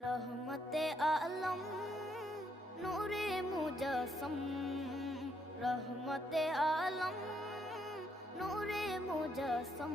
रहमते आलम नूरे मुजस्सम, रहमते आलम नूरे मुजस्सम।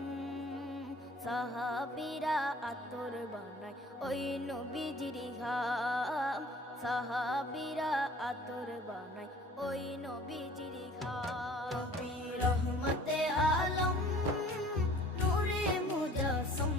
সাহাবীরা আতর বানায় ওই নবীজির ঘাম, সাহাবীরা আতর বানায় ওই নবীজির ঘাম। নবী রহমতে আলম নূরে মুজস্সম,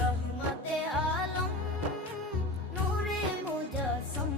রহমতে আলম নূরে মুজস্সম।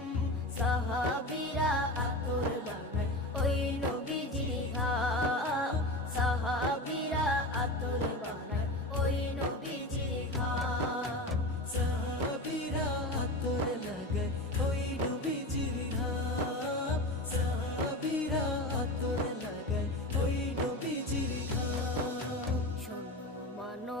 সাহাবীরা আতর বানায় ওই নবীজির ঘাম, সাহাবীরা আতর বানায় ওই নবীজির ঘাম। সাহাবীরা আতর লাগায় ওই নবীজির ঘাম, সাহাবীরা আতর লাগায় ওই নবীজির ঘাম। শোনো মানো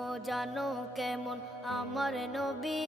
জানো কেমন আমার নবী।